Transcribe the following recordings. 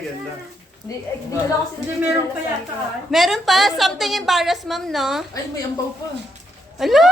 Ay, ganda. Hindi ko lang ako sinabi. Meron pa yata. Meron pa, something embarrass, ma'am, no? Ay, may ambaw pa. Ala!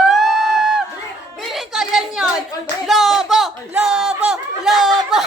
Piling ko yan yun! Lobo! Lobo! Lobo!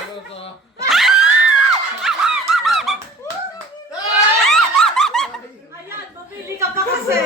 Ayan, mapili ka pa kasi.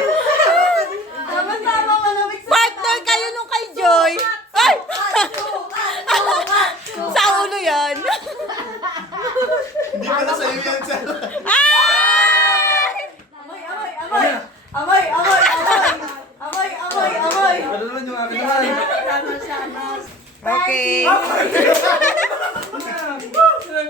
Tama-tama ka na. Partner kayo nung kay Joy! Ay! Sa ulo yan! Hindi pala sa'yo yan, sir. Ay! Amoy! Ano naman yung akin naman? Okay.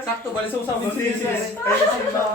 Sakto, balisaw sa amin si Sis.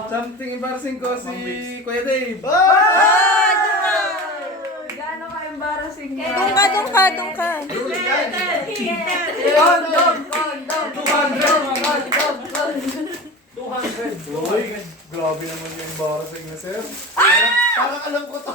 Something embarrassing ko si Kuya Dave. Ay! Gaano ka-embarrassing ka? Doon ka. Uy, grabe naman yung embarrassing na, sir. Parang alam ko to.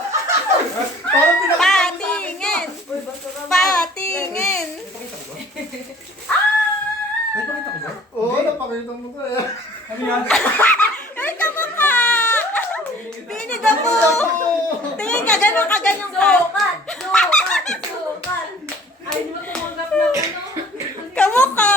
Parang Patingin! Patingin! May pakita ko ba? Oo, napakita mo to eh. Ano yan? Ay, kamukha! Biniga mo! Tingin ka, ganun ka. Sukat! Ay, hindi mo tumanggap ng ano? Kamukha!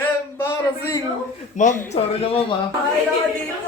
Embarrassing! Ma'am, sorry na ma'am ha. Ay, ako dito.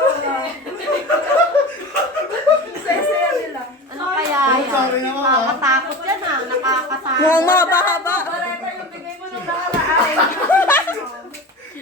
Saya-saya nila. Ano kaya Ma'am, yan? sorry na ma'am ha. Nakakatakot yan ha. Nakakatakot. Mukhang mahaba-haba. Bareta yung bigay mo nung nakaraan.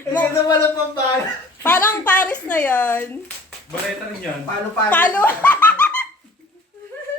Hindi na wala pang bahay. Parang Paris na yan. Bareta rin yan. Paano? Palo.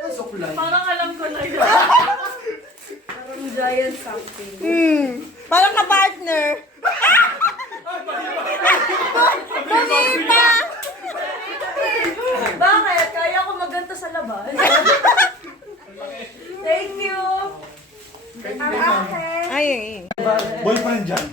Ang suklay. Parang alam ko na yun. Parang giant something. Parang ka-partner. Bumita! Bakit? Kaya ko magganto sa labas. Thank you. Ang akin. Ay. Boyfriend dyan.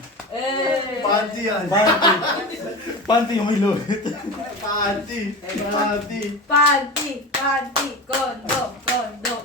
Panty yan. Panty yung may lulit. Panty. Kondom.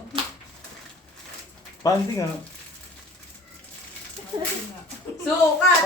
Panty nga. Sukat.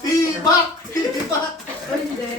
Tibak! Hindi.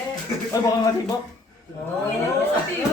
Ay, baka nga tibak.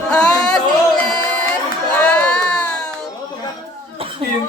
Ah, seamless!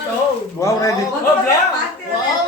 Wow! Wow, ready. Wow,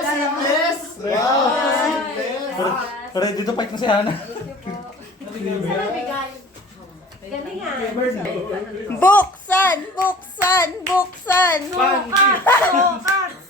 seamless! Wow, seamless! Ready to fight na si Hana. Bigay. Galing nga. Buksan!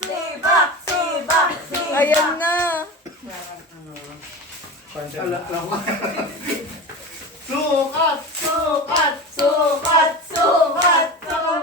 Sibak. Ayan na. Sukat!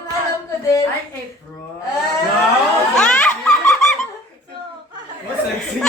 Alam ko din. Ay, April. Mas sexy.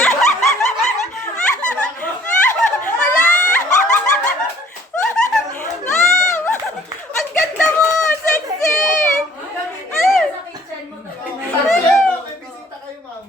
Ang ganda mo! Sexy! Sa kitchen mo talaga. May bisita kayo, ma'am.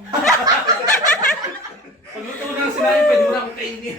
Pagluto ko ng sinabi, pwede mo na akong kainin.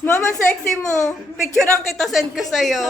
Mama, sexy mo. Picturean kita, send ko sa'yo.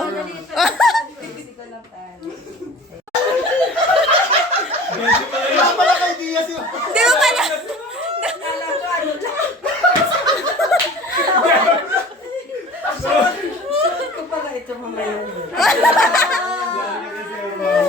Wala pala kay Dia si Di mo pala... Shoot ko pala ito mamaya.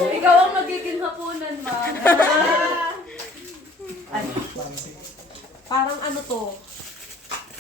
Ikaw ang magiging hapunan, ma'am. Parang ano to?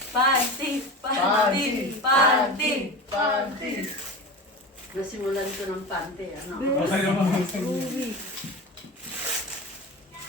Panty. Nasimulan ko ng pante, ano?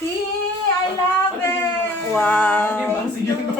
I love it! Wow.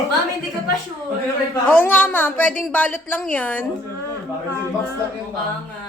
Ma'am, hindi ka pa sure. Oo nga, ma'am. Pwedeng balot lang yan. box lang yung Mukha ma'am. nga.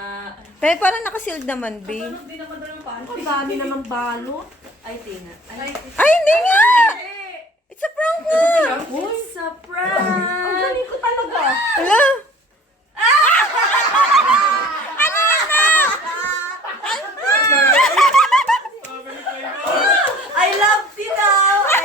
Pero parang nakasealed naman, babe. Hindi naman daw yung panty. Ang dami naman balot. Ay, tinga. Ay, Ay, hindi nga! It's a prank nga! it's a prank! Ang galing ko talaga. Hala! I love Tinaw! I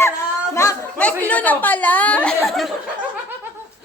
love... May clue na pala!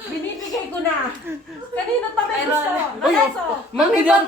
Binibigay ko na. Kanino pa may Pero- gusto? Uy, Maleso. ma'am, hindi ako